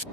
और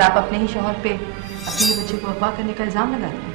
आप अपने ही शौहर पे अपने बच्चे को अगवा करने का इल्जाम लगाते हैं।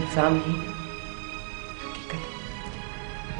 इल्जाम नहीं, हकीकत है।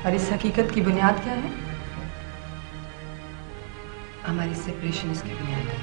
और इस हकीकत की बुनियाद क्या है? हमारी सेपरेशन इसकी बुनियाद है।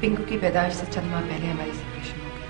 पिंकू की पैदाइश से चंद माह पहले हमारी सेपरेशन हो गई।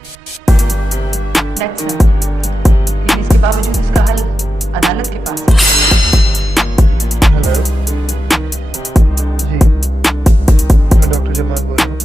That's right. लेकिन इसके बावजूद इसका हल अदालत के पास है। हेलो जी, मैं डॉक्टर जमाल बोल रहा हूँ।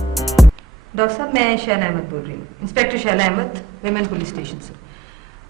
डॉक्टर साहब, मैं शैला अहमद बोल रही हूँ, inspector Shaila Ahmed, women police station से।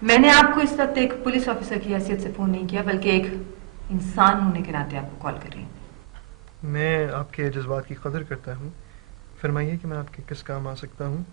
मैंने आपको इस वक्त एक पुलिस ऑफिसर की हैसियत से फोन नहीं किया, बल्कि एक इंसान होने के नाते आपको कॉल कर रही हूँ। मैं आपके जज्बात की कदर करता हूँ। फरमाइए कि मैं आपके किस काम आ सकता हूँ।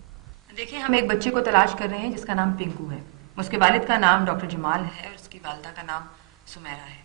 देखिए, हम एक बच्चे को तलाश कर रहे हैं जिसका नाम पिंकू है। उसके वालिद का नाम डॉक्टर जमाल है और उसकी वालदा का नाम सुमेरा है।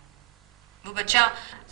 वो बच्चा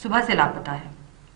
सुबह से लापता है।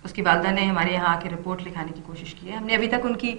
उसकी वालदा ने हमारे यहाँ आके रिपोर्ट लिखाने की कोशिश की है। हमने अभी तक उनकी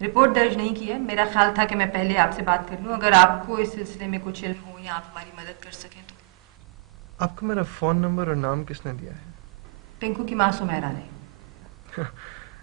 रिपोर्ट दर्ज नहीं की है। मेरा ख्याल था कि मैं पहले आपसे बात कर लूँ, अगर आपको इस सिलसिले में कुछ इल्म हो या आप हमारी मदद कर सकें तो। आपको मेरा फ़ोन नंबर और नाम किसने दिया है? पिंकू की माँ सुमेरा ने।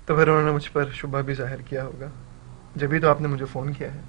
तो फिर उन्होंने मुझ पर शुबा भी जाहिर किया होगा, जब भी तो आपने मुझे फ़ोन किया है।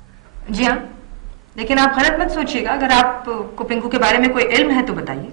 जी हाँ, लेकिन आप गलत मत सोचिएगा। अगर आपको पिंकू के बारे में कोई इल्म है तो बताइए।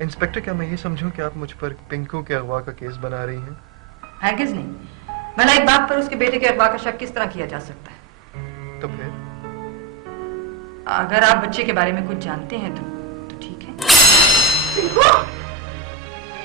इंस्पेक्टर, क्या मैं ये समझूं कि आप मुझ पर पिंकू के अगवा का केस बना रही हैं? हरगिज़ नहीं। भला एक बाप पर उसके बेटे के अगवा का शक किस तरह किया जा सकता है? तो फिर अगर आप बच्चे के बारे में कुछ जानते हैं तो ठीक है। पिंकू,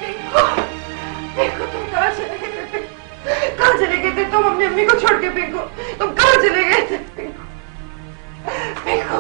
पिंकू, पिंकू, तुम कहाँ चले गए थे? कहाँ चले गए थे तुम अपनी अम्मी को छोड़ के? पिंकू, तुम कहाँ चले गए थे? पिंकू, पिंकू,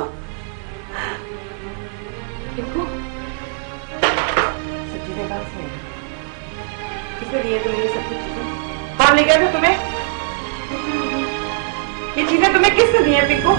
पिंकू, सब चीजें कहाँ से आई? किसने दिए तुम्हें ये सब कुछ चीजें? कौन ले गया था तुम्हें? ये चीजें तुम्हें किसने दी है पिंकू?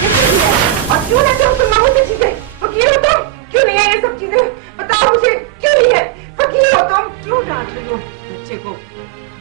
किसने दी है? और क्यों लेते हो तुम मामू से चीजें? फकीर हो तुम? क्यों नहीं है ये सब चीजें? बताओ मुझे, क्यों नहीं है? फकीर हो तुम? क्यों डांट रही हो बच्चे को?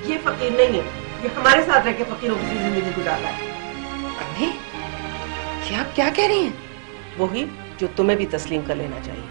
ये फकीर नहीं है, ये हमारे साथ रह के फकीरों की जिंदगी गुजार रहा है। अम्मी, ये आप क्या कह रही हैं? वही जो तुम्हें भी तस्लीम कर लेना चाहिए।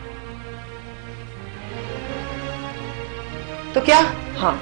तो क्या? हाँ,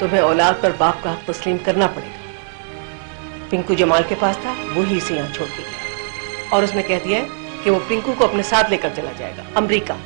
तुम्हें औलाद पर बाप का हक तस्लीम करना पड़ेगा। पिंकू जमाल के पास था, वो ही इसे यहाँ छोड़ के गया और उसने कह दिया है कि वो पिंकू को अपने साथ लेकर चला जाएगा अमेरिका,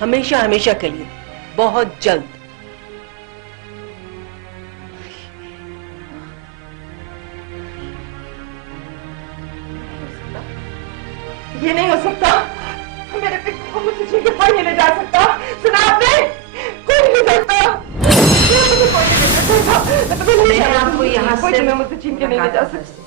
हमेशा हमेशा के लिए, बहुत जल्द। ये नहीं हो सकता। मेरे पिंकू को मुझसे छीन के कोई नहीं ले जा सकता। सुना आपने? कोई नहीं ले सकता। मैंने आपको यहाँ कोई तुम्हें मुझसे छीन के नहीं ले जा सकता।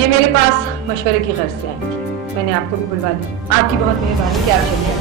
ये मेरे पास मशवरे की गर्ज से आई थी। मैंने आपको भी बुलवा लिया। आपकी बहुत मेहरबानी कि आप चले आए।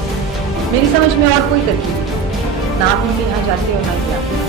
मेरी समझ में और कोई तरकीब नहीं, ना आप उनके यहाँ जाते और ना ही आते।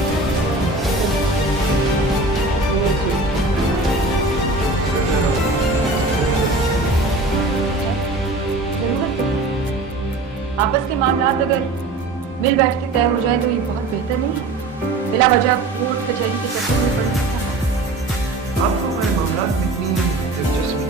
आपस के मामलात अगर मिल बैठ के तय हो जाए तो ये बहुत बेहतर नहीं है। बिला वजह कोर्ट कचहरी के चक्कर में पड़ सकता। आपको हमारे मामलात में इतनी दिलचस्पी?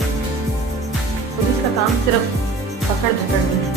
पुलिस का काम सिर्फ पकड़ धकड़ नहीं है,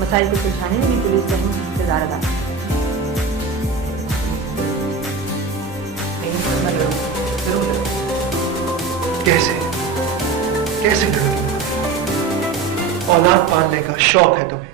मसाइल को सुलझाने में भी पुलिस का हिस्सेदार अदा है। कैसे कैसे औलाद पालने का शौक है तुम्हें,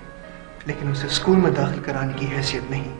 लेकिन उसे स्कूल में दाखिल कराने की हैसियत नहीं।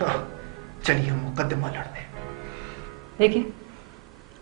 हाँ, चलिए हम मुकदमा लड़ने। देखिए,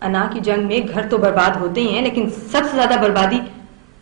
अना की जंग में घर तो बर्बाद होते ही हैं, लेकिन सबसे ज्यादा बर्बादी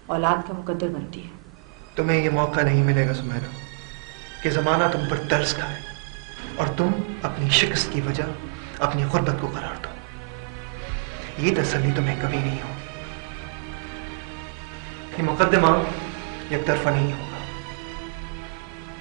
औलाद का मुकद्दर बनती है। तुम्हें ये मौका नहीं मिलेगा सुमेरा कि जमाना तुम पर तरस खाए और तुम अपनी शिकस्त की वजह अपनी गुर्बत को करार दो। ये तसल्ली तुम्हें कभी नहीं होगी। ये मुकदमा एक तरफा नहीं होगा।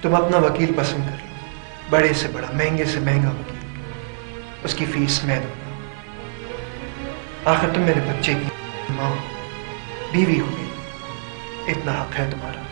तुम अपना वकील पसंद कर लो, बड़े से बड़ा, महंगे से महंगा वकील। उसकी फीस मैं दूंगा। आखिर तुम मेरे बच्चे की माँ, बीवी हो गई। इतना हक है तुम्हारा,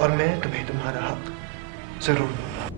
और मैं तुम्हें तुम्हारा हक जरूर दूंगा।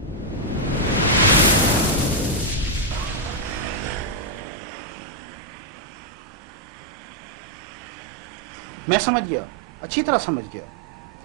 मैं समझ गया, अच्छी तरह समझ गया।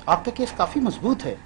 आपका केस काफी मजबूत है।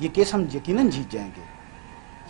ये केस हम यकीनन जीत जाएंगे।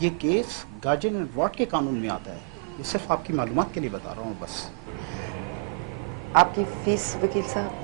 ये केस गार्जियन एंड वार्ड के कानून में आता है। ये सिर्फ आपकी मालूमात के लिए बता रहा हूँ बस। आपकी फीस वकील साहब?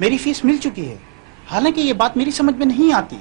मेरी फीस मिल चुकी है। हालांकि ये बात मेरी समझ में नहीं आती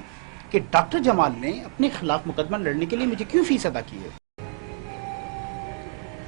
कि डॉक्टर जमाल ने अपने खिलाफ मुकदमा लड़ने के लिए मुझे क्यों फीस अदा की है,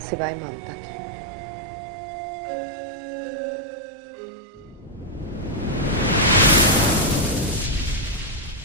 सिवाय ममता की।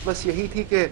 बस यही थी कि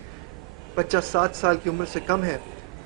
बच्चा 7 साल की उम्र से कम है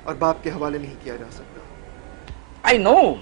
और बाप के हवाले नहीं किया जा सकता। आई नो,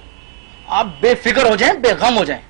आप बेफिक्र हो जाएं, बेगम हो जाएं।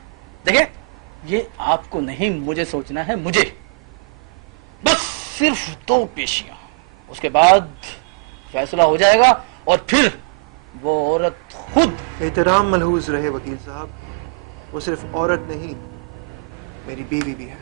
देखिए, ये आपको नहीं, मुझे सोचना है, मुझे। बस सिर्फ 2 पेशियां, उसके बाद फैसला हो जाएगा और फिर वो औरत खुद। एहतराम मलहूज रहे वकील साहब, वो सिर्फ औरत नहीं, मेरी बीवी भी है।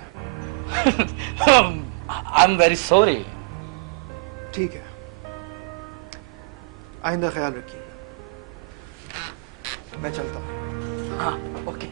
I am very sorry. ठीक है, आइंदा ख्याल रखिएगा। मैं चलता हूँ। हाँ, ओके।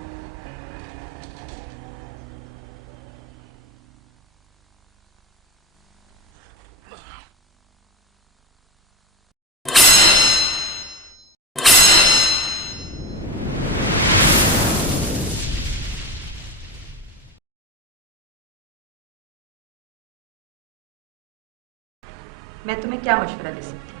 मैं तुम्हें क्या मशवरा दे सकती हूँ?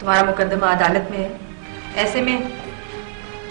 तुम्हारा मुकदमा अदालत में है, ऐसे में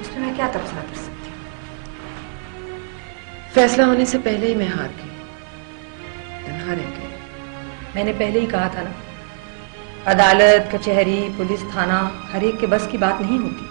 उसमें मैं क्या तबसरा कर सकती हूँ? फैसला होने से पहले ही मैं हार गई, तन्हा रह गई। मैंने पहले ही कहा था ना, अदालत, कचहरी, पुलिस, थाना, हर एक के बस की बात नहीं होती।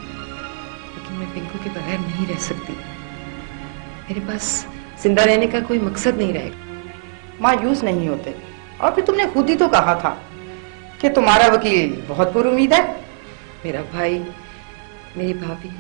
लेकिन मैं पिंकू के बगैर नहीं रह सकती। मेरे पास जिंदा रहने का कोई मकसद नहीं रहेगा। मायूस नहीं होते। और फिर तुमने खुद ही तो कहा था कि तुम्हारा वकील बहुत पुरुमीद है। मेरा भाई, मेरी भाभी,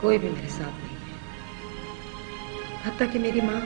कोई भी मेरे साथ नहीं है। हत्ता कि मेरी माँ,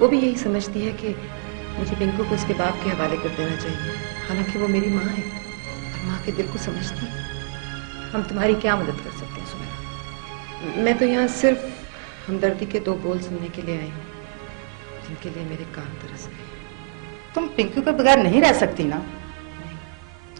वो भी यही समझती है कि मुझे पिंकू को उसके बाप के हवाले कर देना चाहिए। हालांकि वो मेरी माँ है और माँ के दिल को समझती है। हम तुम्हारी क्या मदद कर सकते हैं सुमेरा? मैं तो यहाँ सिर्फ हमदर्दी के 2 बोल सुनने के लिए आई हूँ, जिनके लिए मेरे कान तरस गए। तुम पिंकू के बगैर नहीं रह सकती ना।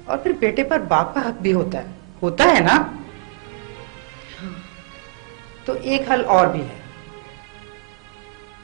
और फिर बेटे पर बाप का हक भी होता है ना। हाँ। तो एक हल और भी है।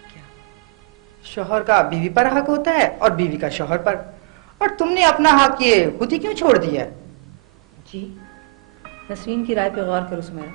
क्या? शौहर का बीवी पर हक होता है और बीवी का शौहर पर। और तुमने अपना हक ये खुद ही क्यों छोड़ दिया? जी, नसरीन की राय पे गौर करो सुमेरा।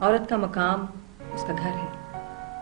औरत का मकाम उसका घर है,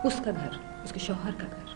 उसका घर, उसके शौहर का घर।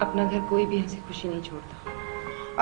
अपना घर कोई भी हंसी खुशी नहीं छोड़ता।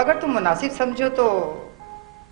अगर तुम मुनासिब समझो तो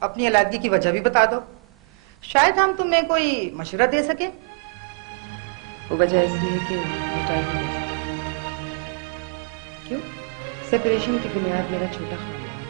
अपनी अलहदगी की वजह भी बता दो, शायद हम तुम्हें कोई मशवरा दे सके। वो वजह ऐसी है कि मैं टाइम नहीं दे सकती। क्यों? सेपरेशन की बुनियाद मेरा छोटा खानदान है,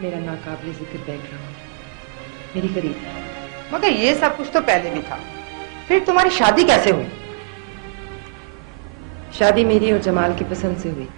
मेरा नाकाबिले जिक्र बैकग्राउंड, मेरी गरीबी। मगर ये सब कुछ तो पहले भी था। फिर तुम्हारी शादी कैसे हुई? शादी मेरी और जमाल की पसंद से हुई,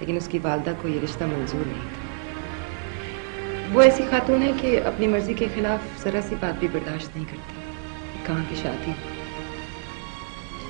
लेकिन उसकी वालदा को ये रिश्ता मंजूर नहीं था। वो ऐसी खातून है कि अपनी मर्जी के खिलाफ जरा सी बात भी बर्दाश्त नहीं करती। कहाँ की शादी।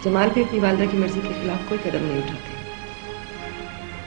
जमाल भी अपनी वालदा की मर्जी के खिलाफ कोई कदम नहीं उठाते,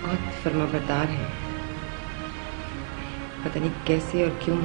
बहुत फर्माबरदार है। पता नहीं कैसे और क्यों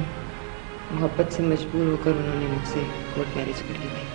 मोहब्बत से मजबूर होकर उन्होंने मुझसे कोर्ट मैरिज कर ली थी।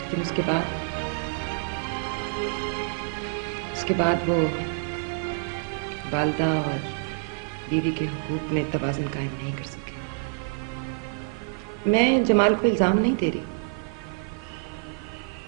लेकिन उसके बाद वो वालदा और बीवी के हुकूक में तवाज़ुन कायम नहीं कर सके। मैं जमाल को इल्ज़ाम नहीं दे रही,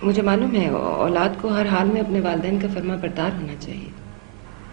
मुझे मालूम है औलाद को हर हाल में अपने वालिदैन का फर्मा बरदार होना चाहिए।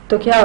तो क्या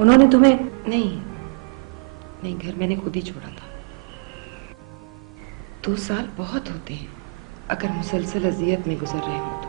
उन्होंने तुम्हें? नहीं, घर मैंने खुद ही छोड़ा था। 2 साल बहुत होते हैं अगर मुसलसल अजियत में गुजर रहे हों तो।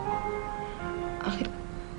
आखिर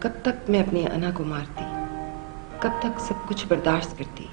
कब तक मैं अपनी अना को मारती, कब तक सब कुछ बर्दाश्त करती,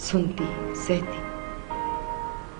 सुनती, सहती।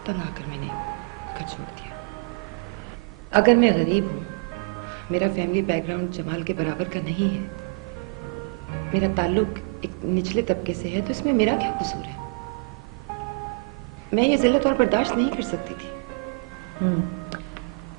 तंग आकर मैंने घर छोड़ दिया। अगर मैं गरीब हूँ मेरा फैमिली बैकग्राउंड जमाल के बराबर का नहीं है। मेरा ताल्लुक एक निचले तबके से है, तो इसमें मेरा क्या कसूर है? मैं ये जिल्लत और बर्दाश्त नहीं कर सकती थी।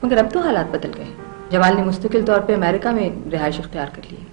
मगर अब तो हालात बदल गए। जमाल ने मुस्तकिल तौर पे अमेरिका में रिहाइश इख्तियार कर ली है।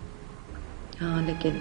हाँ, लेकिन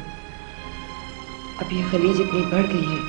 अब ये खलीज इतनी बढ़ गई है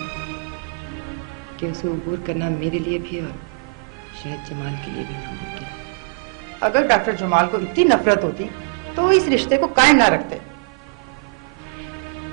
कि उसे अबूर करना मेरे लिए भी और शायद जमाल के लिए भी नामुमकिन है। अगर डॉक्टर जमाल को इतनी नफरत होती तो वो इस रिश्ते को कायम ना रखते।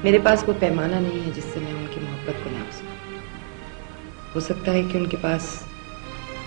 मेरे पास कोई पैमाना नहीं है जिससे मैं उनकी मोहब्बत को नाप सकूं। हो सकता है कि उनके पास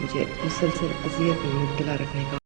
मुझे मुसलसल अज़ियत में मुब्तला रखने का